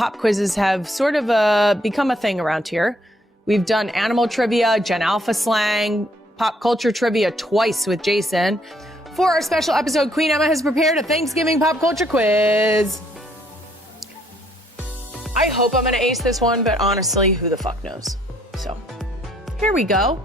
pop quizzes have sort of become a thing around here. We've done animal trivia, Gen Alpha slang, pop culture trivia twice with Jason. For our special episode, Queen Emma has prepared a Thanksgiving pop culture quiz. I hope I'm going to ace this one, but honestly, who the fuck knows? So, here we go.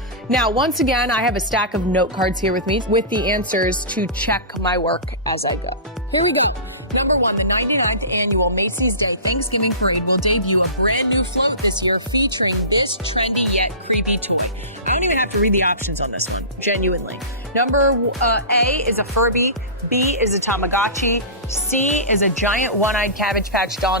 Now, once again, I have a stack of note cards here with me with the answers to check my work as I go. Here we go. Number 1, the 99th annual Macy's Day Thanksgiving Parade will debut a brand new float this year featuring this trendy yet creepy toy. I don't even have to read the options on this one, genuinely. Number A is a Furby, B is a Tamagotchi, C is a giant one-eyed Cabbage Patch doll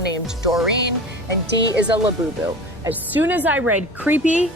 named Doreen, and D is a Labubu. As soon as I read creepy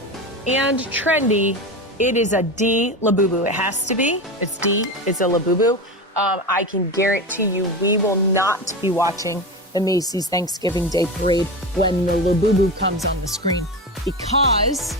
and trendy, it is a D, Labubu. It has to be. It's D, it's a Labubu. I can guarantee you we will not be watching the Macy's Thanksgiving Day Parade when the Labubu comes on the screen because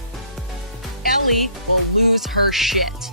Ellie will lose her shit.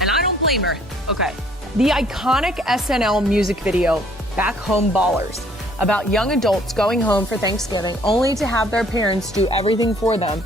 And I don't blame her. Okay. The iconic SNL music video, Back Home Ballers, about young adults going home for Thanksgiving only to have their parents do everything for them,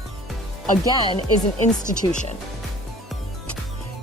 again, is an institution.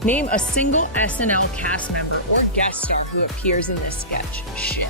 Name a single SNL cast member or guest star who appears in this sketch. Shit.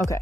Okay,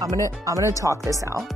I'm gonna talk this out.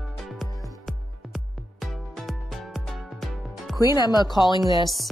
Queen Emma calling this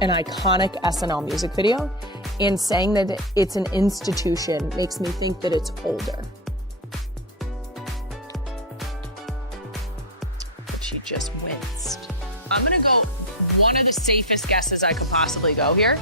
an iconic SNL music video and saying that it's an institution makes me think that it's older. She just winced. I'm gonna go one of the safest guesses I could possibly go here.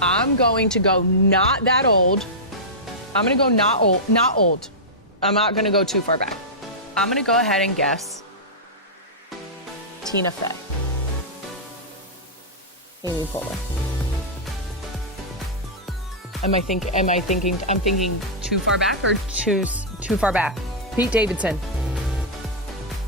I'm going to go not that old. I'm gonna go not old. I'm not gonna go too far back. I'm gonna go ahead and guess Tina Fey. Amy Poehler. I'm thinking too far back or too far back? Pete Davidson.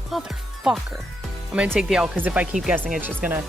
Motherfucker. I'm gonna take the L because if I keep guessing, it's just gonna.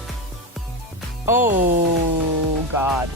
Oh God.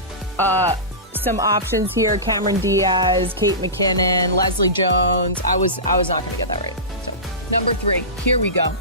Some options here: Cameron Diaz, Kate McKinnon, Leslie Jones. I was not gonna get that right. So, number 3. Here we go.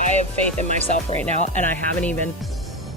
I have faith in myself right now, and I haven't even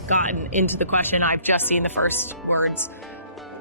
gotten into the question. I've just seen the first words.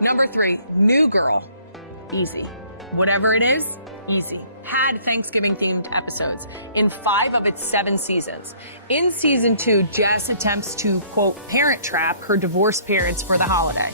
Number 3, New Girl. Easy. Whatever it is, easy. Had Thanksgiving-themed episodes in 5 of its 7 seasons. In season 2, Jess attempts to, quote, parent trap her divorced parents for the holiday.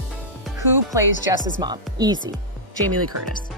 Who plays Jess's mom? Easy. Jamie Lee Curtis.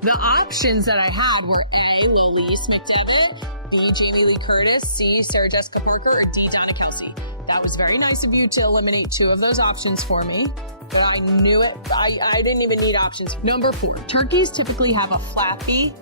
The options that I had were A, Lolise McDevitt, B, Jamie Lee Curtis, C, Sarah Jessica Parker, or D, Donna Kelsey. That was very nice of you to eliminate 2 of those options for me. But I knew it. I didn't even need options. Number 4, turkeys typically have a flappy,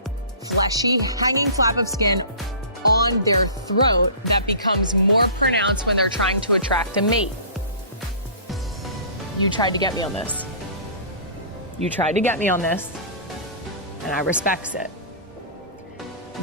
fleshy, hanging flap of skin on their throat that becomes more pronounced when they're trying to attract a mate. You tried to get me on this. And I respects it.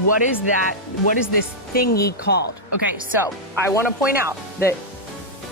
What is that? What is this thingy called? Okay, so I want to point out that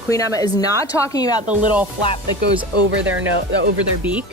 Queen Emma is not talking about the little flap that goes over their over their beak.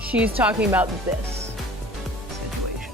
She's talking about this situation.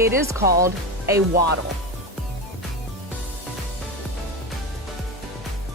It is called a waddle.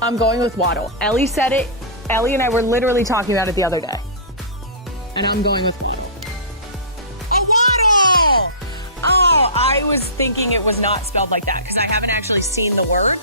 I'm going with waddle. Ellie said it. Ellie and I were literally talking about it the other day. And I'm going with waddle. A waddle! Oh, I was thinking it was not spelled like that because I haven't actually seen the word.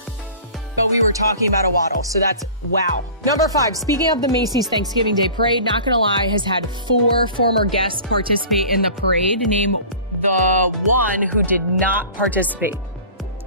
But we were talking about a waddle, so that's wow. Number 5, speaking of the Macy's Thanksgiving Day Parade, not gonna lie, has had 4 former guests participate in the parade. Name the one who did not participate.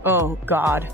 Oh, God.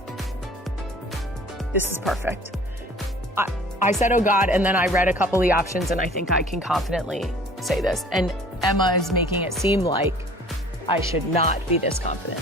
This is perfect. I said, oh, God, and then I read a couple of the options, and I think I can confidently say this. And Emma is making it seem like I should not be this confident.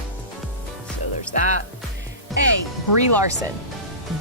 So there's that. A, Brie Larson.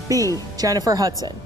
B, Jennifer Hudson.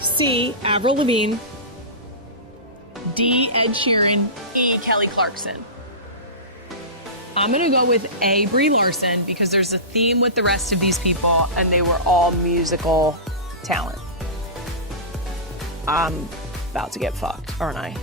C, Avril Lavigne. D, Ed Sheeran. E, Kelly Clarkson. I'm gonna go with A, Brie Larson, because there's a theme with the rest of these people and they were all musical talent. I'm about to get fucked, aren't I?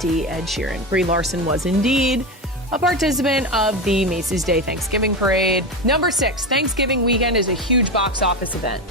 D, Ed Sheeran. Brie Larson was indeed a participant of the Macy's Day Thanksgiving Parade. Number 6, Thanksgiving weekend is a huge box office event.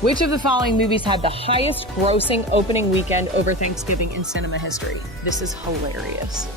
Which of the following movies had the highest grossing opening weekend over Thanksgiving in cinema history? This is hilarious.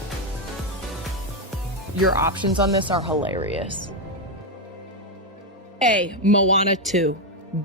Your options on this are hilarious. A, Moana 2.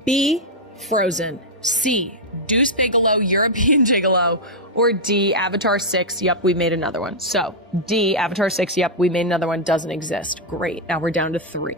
B, Frozen. C, Deuce Bigelow, European Gigolo. Or D, Avatar 6. Yep, we made another one. So D, Avatar 6. Yep, we made another one. Doesn't exist. Great. Now we're down to 3.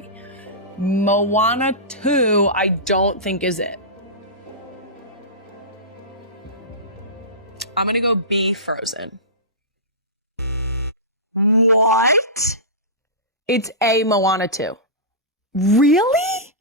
Moana 2, I don't think is it. I'm gonna go B, Frozen. What? It's A, Moana 2. Really?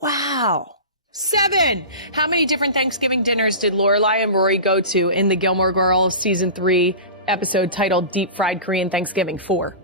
Wow. 7. How many different Thanksgiving dinners did Lorelai and Rory go to in the Gilmore Girls season 3 episode titled Deep Fried Korean Thanksgiving? 4.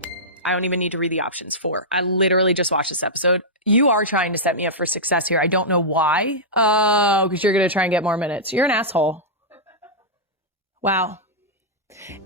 I don't even need to read the options. 4. I literally just watched this episode. You are trying to set me up for success here. I don't know why. Oh, because you're going to try and get more minutes. You're an asshole. Wow.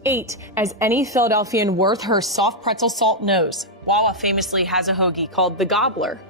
8. As any Philadelphian worth her soft pretzel salt knows, Wawa famously has a hoagie called the Gobbler,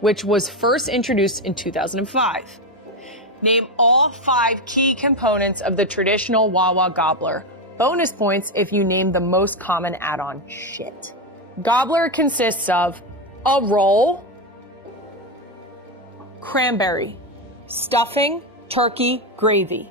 which was first introduced in 2005. Name all 5 key components of the traditional Wawa Gobbler. Bonus points if you name the most common add-on. Shit. Gobbler consists of a roll, cranberry, stuffing, turkey, gravy.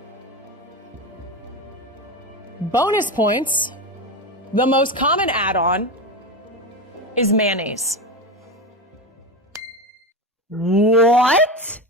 Bonus points, the most common add-on is mayonnaise. What?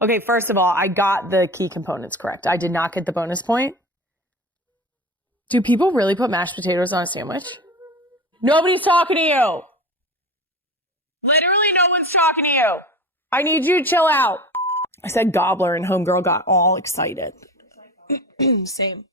Okay, first of all, I got the key components correct. I did not get the bonus point. Do people really put mashed potatoes on a sandwich? Nobody's talking to you. Literally no one's talking to you. I need you to chill out. I said gobbler and homegirl got all excited. Same.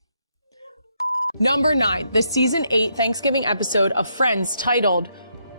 Number 9, the season 8 Thanksgiving episode of Friends titled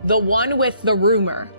The One with the Rumor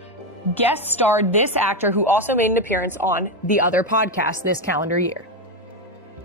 guest starred this actor who also made an appearance on the other podcast this calendar year.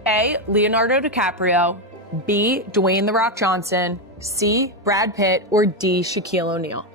A, Leonardo DiCaprio. B, Dwayne The Rock Johnson. C, Brad Pitt. Or D, Shaquille O'Neal.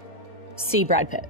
C, Brad Pitt.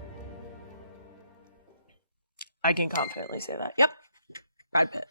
I can confidently say that. Yep. Brad Pitt.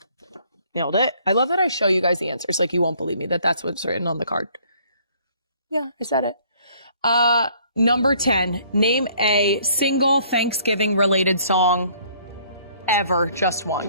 Nailed it. I love that I show you guys the answers like you won't believe me that that's what's written on the card. Yeah, I said it. Number 10, name a single Thanksgiving-related song ever, just one.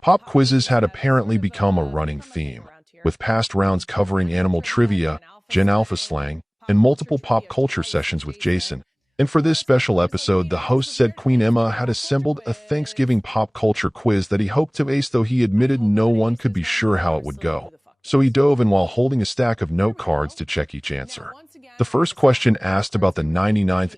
Pop quizzes had apparently become a running theme, with past rounds covering animal trivia, Gen Alpha slang, and multiple pop culture sessions with Jason. And for this special episode, the host said Queen Emma had assembled a Thanksgiving pop culture quiz that he hoped to ace, though he admitted no one could be sure how it would go. So he dove in while holding a stack of note cards to check each answer. The first question asked about the 99th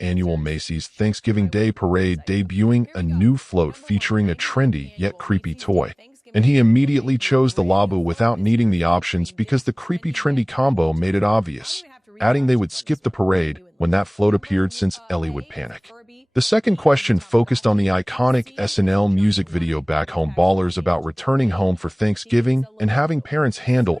annual Macy's Thanksgiving Day Parade debuting a new float featuring a trendy yet creepy toy. And he immediately chose the Labu without needing the options because the creepy trendy combo made it obvious, adding they would skip the parade when that float appeared since Ellie would panic. The second question focused on the iconic SNL music video Back Home Ballers about returning home for Thanksgiving and having parents handle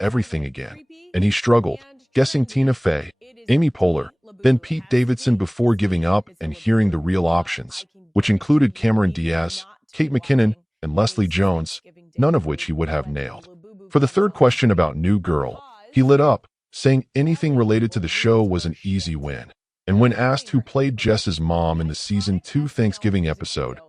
everything again. And he struggled, guessing Tina Fey, Amy Poehler, then Pete Davidson before giving up and hearing the real options, which included Cameron Diaz, Kate McKinnon, and Leslie Jones, none of which he would have nailed. For the third question about New Girl, he lit up, saying anything related to the show was an easy win. And when asked who played Jess's mom in the Season 2 Thanksgiving episode,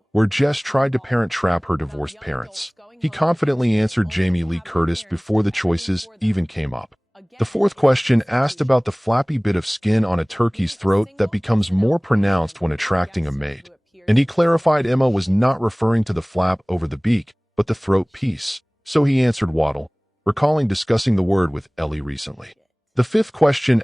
where Jess tried to parent trap her divorced parents, he confidently answered Jamie Lee Curtis before the choices even came up. The fourth question asked about the flappy bit of skin on a turkey's throat that becomes more pronounced when attracting a mate. And he clarified Emma was not referring to the flap over the beak, but the throat piece. So he answered waddle, recalling discussing the word with Ellie recently. The fifth question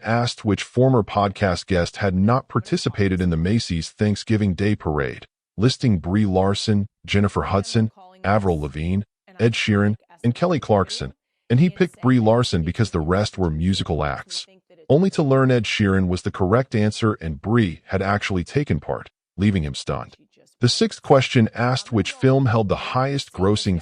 asked which former podcast guest had not participated in the Macy's Thanksgiving Day Parade, listing Brie Larson, Jennifer Hudson, Avril Lavigne, Ed Sheeran, and Kelly Clarkson, and he picked Brie Larson because the rest were musical acts. Only to learn Ed Sheeran was the correct answer and Brie had actually taken part, leaving him stunned. The sixth question asked which film held the highest grossing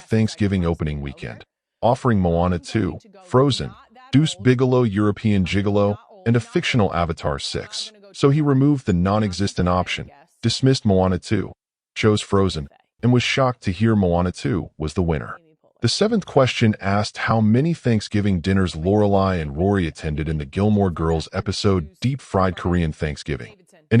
Thanksgiving opening weekend, offering Moana 2, Frozen, Deuce Bigalow European Gigolo, and a fictional Avatar 6. So he removed the non-existent option, dismissed Moana 2, chose Frozen, and was shocked to hear Moana 2 was the winner. The seventh question asked how many Thanksgiving dinners Lorelai and Rory attended in the Gilmore Girls episode Deep Fried Korean Thanksgiving, and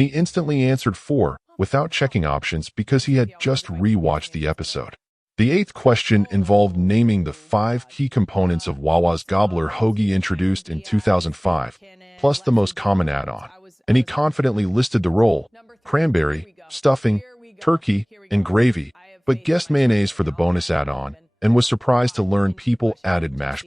he instantly answered 4, without checking options because he had just re-watched the episode. The eighth question involved naming the 5 key components of Wawa's Gobbler hoagie introduced in 2005, plus the most common add-on, and he confidently listed the roll: cranberry, stuffing, turkey, and gravy, but guessed mayonnaise for the bonus add-on, and was surprised to learn people added mashed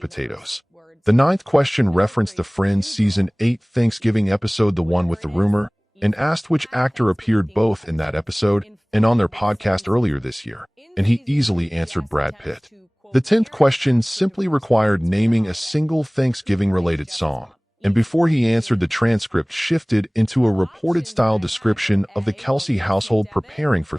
potatoes. The ninth question referenced the Friends Season 8 Thanksgiving episode The One with the Rumor, and asked which actor appeared both in that episode and on their podcast earlier this year, and he easily answered Brad Pitt. The 10th question simply required naming a single Thanksgiving-related song, and before he answered, the transcript shifted into a reported style description of the Kelsey household preparing for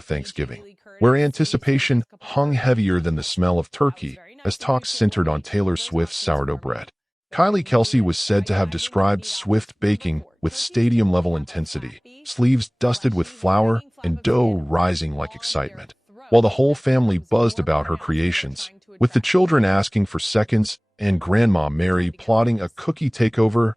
Thanksgiving, where anticipation hung heavier than the smell of turkey as talks centered on Taylor Swift's sourdough bread. Kylie Kelsey was said to have described Swift baking with stadium-level intensity, sleeves dusted with flour and dough rising like excitement, while the whole family buzzed about her creations, with the children asking for seconds and Grandma Mary plotting a cookie takeover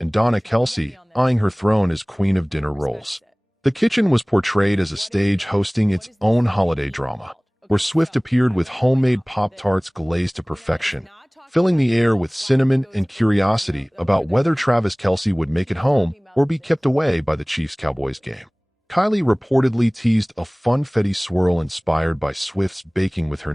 and Donna Kelsey eyeing her throne as queen of dinner rolls. The kitchen was portrayed as a stage hosting its own holiday drama, where Swift appeared with homemade Pop-Tarts glazed to perfection, filling the air with cinnamon and curiosity about whether Travis Kelce would make it home or be kept away by the Chiefs-Cowboys game. Kylie reportedly teased a funfetti swirl inspired by Swift's baking with her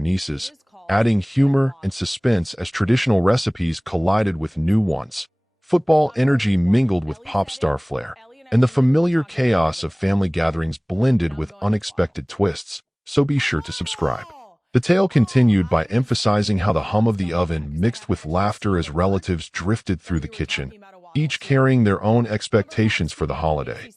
nieces, adding humor and suspense as traditional recipes collided with new ones. Football energy mingled with pop star flair, and the familiar chaos of family gatherings blended with unexpected twists, so be sure to subscribe. The tale continued by emphasizing how the hum of the oven mixed with laughter as relatives drifted through the kitchen, each carrying their own expectations for the holiday,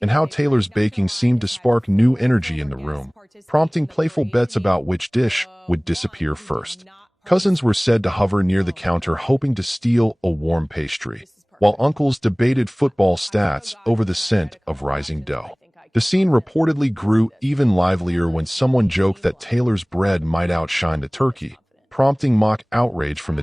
and how Taylor's baking seemed to spark new energy in the room, prompting playful bets about which dish would disappear first. Cousins were said to hover near the counter hoping to steal a warm pastry, while uncles debated football stats over the scent of rising dough. The scene reportedly grew even livelier when someone joked that Taylor's bread might outshine the turkey, prompting mock outrage from the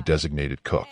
designated cook.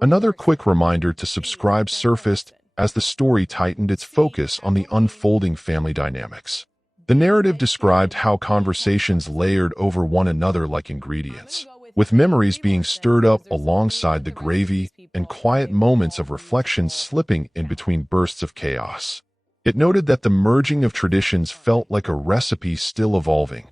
Another quick reminder to subscribe surfaced as the story tightened its focus on the unfolding family dynamics. The narrative described how conversations layered over one another like ingredients, with memories being stirred up alongside the gravy and quiet moments of reflection slipping in between bursts of chaos. It noted that the merging of traditions felt like a recipe still evolving,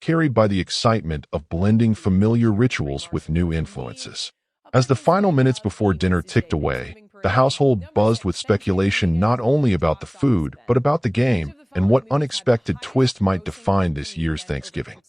carried by the excitement of blending familiar rituals with new influences. As the final minutes before dinner ticked away, the household buzzed with speculation not only about the food but about the game and what unexpected twist might define this year's Thanksgiving.